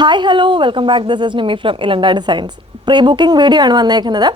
Hi hello welcome back. This is Nimi from Ilanda designs. Pre booking video ആണ് വന്നേക്കുന്നത്.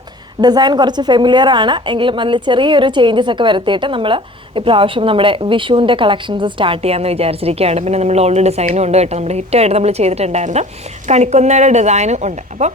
Design കുറച്ച് familiar ആണ് എങ്കിലും അതിൽ ചെറിയൊരു ചേഞ്ചസ് ഒക്കെ വരുത്തിയിട്ട് നമ്മൾ ഇപ്രാവശ്യം നമ്മുടെ വിഷുവിൻ്റെ കളക്ഷൻസ് സ്റ്റാർട്ട് ചെയ്യാമെന്ന് വിചാരിച്ചിരിക്കുകയാണ്. പിന്നെ നമ്മൾ ഓൾഡ് ഡിസൈനും ഉണ്ട് കേട്ടോ. നമ്മുടെ ഹിറ്റായിട്ട് നമ്മൾ ചെയ്തിട്ടുണ്ടായിരുന്നു. കണിക്കൊന്നയുടെ ഡിസൈനും ഉണ്ട്. അപ്പോൾ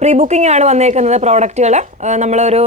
പ്രീ ബുക്കിംഗ് ആണ് വന്നേക്കുന്നത്. പ്രോഡക്റ്റുകൾ നമ്മളൊരു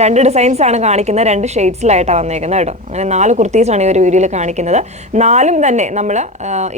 രണ്ട് ഡിസൈൻസ് ആണ് കാണിക്കുന്നത്. 2 ഷെയ്ഡ്സിലായിട്ടാണ് വന്നേക്കുന്നത് കേട്ടോ. അങ്ങനെ 4 കുർത്തീസാണ് ഈ ഒരു വീഡിയോയിൽ കാണിക്കുന്നത്. 4ഉം തന്നെ നമ്മൾ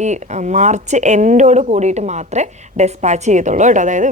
ഈ മാർച്ച് എൻഡോട് കൂടിയിട്ട് മാത്രമേ ഡെസ്പാച്ച് ചെയ്യത്തുള്ളൂ കേട്ടോ. അതായത്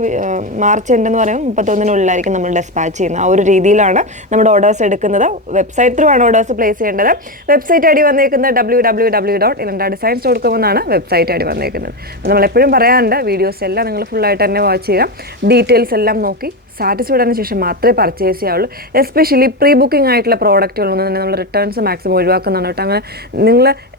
മാർച്ച് എൻഡ് എന്ന് പറയുമ്പോൾ 31-നുള്ളിലായിരിക്കും നമ്മൾ ഡെസ്പാച്ച് ചെയ്യുന്നത്. ആ ഒരു രീതിയിലാണ് നമ്മുടെ ഓർഡേഴ്സ് എടുക്കുന്നത്. വെബ്സൈറ്റ് ത്രൂ ആണ് ഓർഡേഴ്സ് പ്ലേസ് ചെയ്യേണ്ടത്. വെബ്സൈറ്റ് ഐ ഡി വന്നേക്കുന്നത് www.ilandadesigns.com എന്നാണ് വെബ്സൈറ്റ് ഐ ഡി വന്നേക്കുന്നത്. അപ്പോൾ നമ്മളെപ്പോഴും പറയാറുണ്ട്, വീഡിയോസ് എല്ലാം നിങ്ങൾ ഫുള്ളായിട്ട് തന്നെ വാച്ച് ചെയ്യുക. ഡീറ്റെയിൽസ് എല്ലാം നോക്കി സാറ്റിസ്ഫൈഡ് ആയതിനു ശേഷം മാത്രമേ പർച്ചേസ് ചെയ്യാവുള്ളൂ. എസ്പെഷ്യലി പ്രീ ബുക്കിംഗ് ആയിട്ടുള്ള പ്രോഡക്റ്റുകളൊന്നും തന്നെ നമ്മൾ റിട്ടേൺസ് മാക്സിമം ഒഴിവാക്കുന്നതാണ് കേട്ടോ. അങ്ങനെ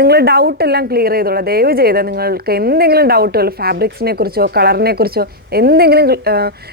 നിങ്ങൾ ഡൗട്ട് എല്ലാം ക്ലിയർ ചെയ്തോളൂ. ദയവ് ചെയ്ത് നിങ്ങൾക്ക് എന്തെങ്കിലും ഡൗട്ടുകൾ ഫാബ്രിക്സിനെ കുറിച്ചോ കളറിനെ കുറിച്ചോ എന്തെങ്കിലും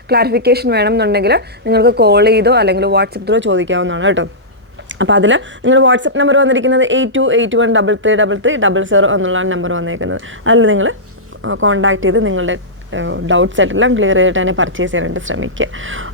ക്ലാരിഫിക്കേഷൻ വേണമെന്നുണ്ടെങ്കിൽ നിങ്ങൾക്ക് കോൾ ചെയ്തോ അല്ലെങ്കിൽ വാട്സപ്പ് ത്രൂ ചോദിക്കാവുന്നതാണ് കേട്ടോ. അപ്പോൾ അതിൽ നിങ്ങൾ വാട്സപ്പ് നമ്പർ വന്നിരിക്കുന്നത് 8281333300 എന്നുള്ള നമ്പർ വന്നിരിക്കുന്നത്. അതിൽ നിങ്ങൾ കോൺടാക്ട് ചെയ്ത് നിങ്ങളുടെ ഡൗട്ട്സ് ആയിട്ടെല്ലാം ക്ലിയർ ചെയ്തിട്ട് തന്നെ പർച്ചേസ് ചെയ്യാനായിട്ട് ശ്രമിക്കുക.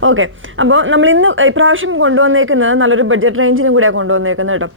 ഓക്കെ, അപ്പോൾ നമ്മൾ ഇന്ന് ഇപ്രാവശ്യം കൊണ്ടുവന്നേക്കുന്നത് നല്ലൊരു ബഡ്ജറ്റ് റേഞ്ചിനും കൂടെയാണ് കൊണ്ടുവന്നേക്കുന്നത് കേട്ടോ.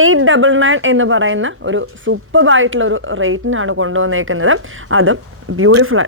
899 എന്ന് പറയുന്ന ഒരു സൂപ്പറായിട്ടുള്ള ഒരു റേറ്റിനാണ് കൊണ്ടുവന്നേക്കുന്നത്. അതും ബ്യൂട്ടിഫുൾ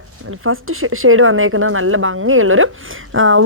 ഫസ്റ്റ് ഷെയ്ഡ് വന്നേക്കുന്നത് നല്ല ഭംഗിയുള്ളൊരു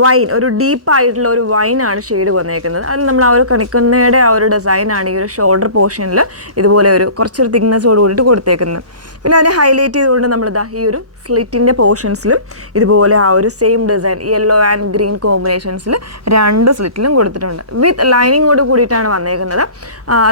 വൈൻ, ഒരു ഡീപ്പായിട്ടുള്ള ഒരു വൈനാണ് ഷെയ്ഡ് വന്നേക്കുന്നത്. അതിൽ നമ്മൾ ആ ഒരു കണിക്കൊന്നയുടെ ആ ഒരു ഡിസൈനാണ് ഈ ഒരു ഷോൾഡർ പോർഷനിൽ ഇതുപോലെ ഒരു കുറച്ചൊരു തിക്നെസ്സോട് കൂടിയിട്ട് കൊടുത്തേക്കുന്നത്. പിന്നെ അതിനെ ഹൈലൈറ്റ് ചെയ്തുകൊണ്ട് നമ്മളിതാ ഈ ഒരു സ്ലിറ്റിൻ്റെ പോർഷൻസിലും ഇതുപോലെ ആ ഒരു same design yellow and green കോമ്പിനേഷൻസിൽ 2 സ്ലിറ്റിലും കൊടുത്തിട്ടുണ്ട്. വിത്ത് ലൈനിങ്ങോട് കൂടിയിട്ടാണ് വന്നേക്കുന്നത്.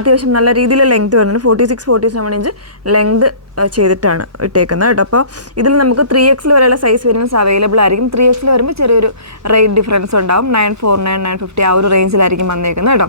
അത്യാവശ്യം നല്ല രീതിയിൽ ലെങ്ത് വരുന്നുണ്ട്. 46-47 ഇഞ്ച് ലെങ്ത് ചെയ്തിട്ടാണ് ഇട്ടേക്കുന്നത് കേട്ടോ. അപ്പോൾ ഇതിൽ നമുക്ക് 3X വരെയുള്ള സൈസ് വേരിയൻസ് അവൈലബിൾ ആയിരിക്കും. 3X വരുമ്പോൾ ചെറിയൊരു റേറ്റ് ഡിഫറൻസ് ഉണ്ടാവും. 949, 950 ആ ഒരു റേഞ്ചിലായിരിക്കും വന്നേക്കുന്നത് കേട്ടോ.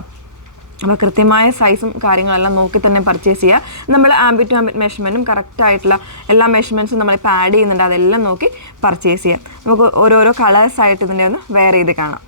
അപ്പോൾ കൃത്യമായ സൈസും കാര്യങ്ങളെല്ലാം നോക്കി തന്നെ പർച്ചേസ് ചെയ്യുക. നമ്മൾ ആംബിറ്റ് ടു ആംബിറ്റ് മെഷർമെൻറ്റും കറക്റ്റായിട്ടുള്ള എല്ലാ മെഷർമെൻറ്റ്സും നമ്മൾ ഇപ്പോൾ ആഡ് ചെയ്യുന്നുണ്ട്. അതെല്ലാം നോക്കി പർച്ചേസ് ചെയ്യാം. നമുക്ക് ഓരോരോ കളേഴ്സായിട്ട് ഇതിൻ്റെ ഒന്ന് വെയർ ചെയ്ത് കാണാം.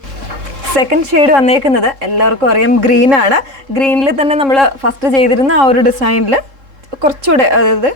സെക്കൻഡ് ഷെയ്ഡ് വന്നേക്കുന്നത് എല്ലാവർക്കും അറിയാം, ഗ്രീനാണ്. ഗ്രീനിൽ തന്നെ നമ്മൾ ഫസ്റ്റ് ചെയ്തിരുന്ന ആ ഒരു ഡിസൈനിൽ കുറച്ചുകൂടെ, അതായത്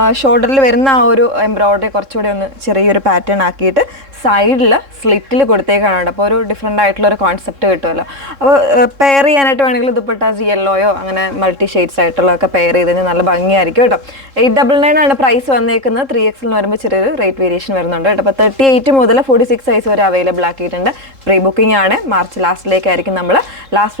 ഷോൾഡറിൽ വരുന്ന ആ ഒരു എംബ്രോയിഡറി കുറച്ചുകൂടെ ഒന്ന് ചെറിയൊരു പാറ്റേൺ ആക്കിയിട്ട് സൈഡിൽ സ്ലിറ്റിൽ കൊടുത്തേക്കാണ്. അപ്പോൾ ഒരു ഡിഫറെൻ്റ് ആയിട്ടുള്ളൊരു കോൺസെപ്റ്റ് കിട്ടുമല്ലോ. അപ്പോൾ പെയർ ചെയ്യാനായിട്ട് വേണമെങ്കിൽ ദുപ്പട്ടാസ് യെല്ലോയോ അങ്ങനെ മൾട്ടി ഷെയ്ഡ്സ് ആയിട്ടുള്ളതൊക്കെ പെയർ ചെയ്ത് കഴിഞ്ഞാൽ നല്ല ഭംഗിയായിരിക്കും കേട്ടോ. 899 ആണ് പ്രൈസ് വന്നേക്കുന്നത്. 3X വരുമ്പോൾ ചെറിയൊരു റേറ്റ് വേരിയേഷൻ വരുന്നുണ്ട് കേട്ടോ. അപ്പോൾ 38 മുതൽ 46 സൈസ് വരെ അവൈലബിൾ ആക്കിയിട്ടുണ്ട്. പ്രീ ബുക്കിംഗ് ആണ്. മാർച്ച് ലാസ്റ്റിലേക്കായിരിക്കും നമ്മൾ ലാസ്റ്റ്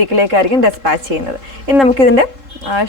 വീക്കിലേക്കായിരിക്കും ഡെസ്പാച്ച് ചെയ്യുന്നത്. ഇനി നമുക്കിതിൻ്റെ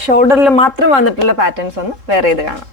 ഷോൾഡറിൽ മാത്രം വന്നിട്ടുള്ള പാറ്റേൺസ് ഒന്ന് വെയർ ചെയ്ത് കാണാം.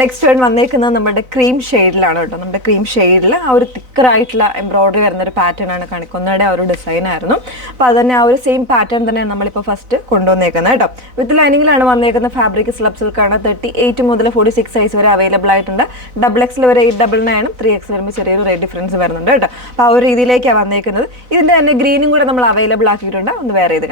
നെക്സ്റ്റ് വൺ വന്നേക്കുന്നത് നമ്മുടെ ക്രീം ഷെയ്ഡിലാണ് കേട്ടോ. നമ്മുടെ ക്രീം ഷെയ്ഡിൽ ആ ഒരു തിക്കറായിട്ടുള്ള എംബ്രോയിഡറി വരുന്നൊരു പാറ്റേൺ ആണ് കണിക്കൊന്നയുടെ ആ ഒരു ഡിസൈൻ ആയിരുന്നു. അപ്പോൾ അത് തന്നെ ആ ഒരു സെയിം പാറ്റേൺ തന്നെയാണ് നമ്മളിപ്പോൾ ഫസ്റ്റ് കൊണ്ടുവന്നേക്കുന്നത് കേട്ടോ. വിത്ത് ലൈനിങ്ങിലാണ് വന്നേക്കുന്നത്. Fabric slub സിൽക്കാണ്. 38 മുതൽ 46 സൈസ് വരെ അവൈലബിൾ ആയിട്ടുണ്ട്. XXL വരെ 899, 3X വരുമ്പോൾ ചെറിയൊരു റേറ്റ് ഡിഫറൻസ് വരുന്നുണ്ട് കേട്ടോ. അപ്പോൾ ആ ഒരു രീതിയിലേക്കാണ് വന്നേക്കുന്നത്. ഇതിൻ്റെ തന്നെ ഗ്രീനും കൂടെ നമ്മൾ അവൈലബിൾ ആക്കിയിട്ടുണ്ട്. ഒന്ന് വെയർ ചെയ്ത്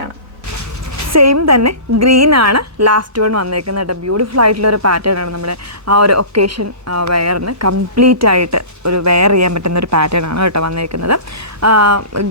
കാണാം. സെയിം തന്നെ ഗ്രീൻ ആണ് ലാസ്റ്റ് വൺ വന്നേക്കുന്നത് കേട്ടോ. ബ്യൂട്ടിഫുൾ ആയിട്ടുള്ള ഒരു പാറ്റേൺ ആണ്. നമ്മുടെ ആ ഒരു ഒക്കേഷൻ വെയറിന് കംപ്ലീറ്റ് ആയിട്ട് ഒരു വെയർ ചെയ്യാൻ പറ്റുന്ന ഒരു പാറ്റേൺ ആണ് കേട്ടോ വന്നേക്കുന്നത്.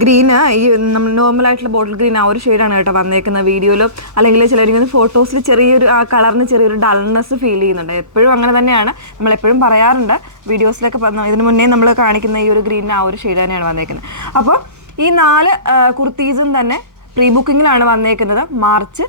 ഗ്രീന് ഈ നമ്മൾ നോർമലായിട്ടുള്ള ബോട്ടിൽ ഗ്രീൻ ആ ഒരു ഷെയ്ഡാണ് കേട്ടോ വന്നേക്കുന്നത്. വീഡിയോയിലോ അല്ലെങ്കിൽ ചിലരിങ്ങനെ ഫോട്ടോസിൽ ചെറിയൊരു ആ കളറിന് ചെറിയൊരു ഡൾനെസ് ഫീൽ ചെയ്യുന്നുണ്ട്. എപ്പോഴും അങ്ങനെ തന്നെയാണ്, നമ്മളെപ്പോഴും പറയാറുണ്ട്. വീഡിയോസിലൊക്കെ ഇതിന് മുന്നേ നമ്മൾ കാണിക്കുന്ന ഈ ഒരു ഗ്രീനിന് ആ ഒരു ഷെയ്ഡ് തന്നെയാണ് വന്നേക്കുന്നത്. അപ്പോൾ ഈ 4 കുർത്തീസും തന്നെ പ്രീ ബുക്കിങ്ങിലാണ് വന്നേക്കുന്നത്. മാർച്ച്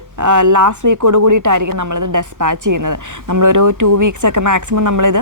ലാസ്റ്റ് വീക്കോട് കൂടിയിട്ടായിരിക്കും നമ്മളിത് ഡെസ്പാച്ച് ചെയ്യുന്നത്. നമ്മളൊരു 2 വീക്സ് ഒക്കെ മാക്സിമം നമ്മളിത്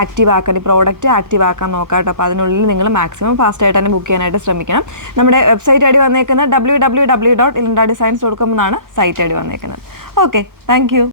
ആക്റ്റീവ് ആക്കാൻ, ഈ പ്രോഡക്റ്റ് ആക്റ്റീവ് ആക്കാൻ നോക്കാം കേട്ടോ. അപ്പോൾ അതിനുള്ളിൽ നിങ്ങൾ മാക്സിമം ഫാസ്റ്റായിട്ട് തന്നെ ബുക്ക് ചെയ്യാനായിട്ട് ശ്രമിക്കണം. നമ്മുടെ വെബ്സൈറ്റ് ഐ ഡി വന്നേക്കുന്നത് www.ilandadesigns.com എന്നാണ് സൈറ്റ് ഐ ഡി വന്നേക്കുന്നത്. Okay, thank you.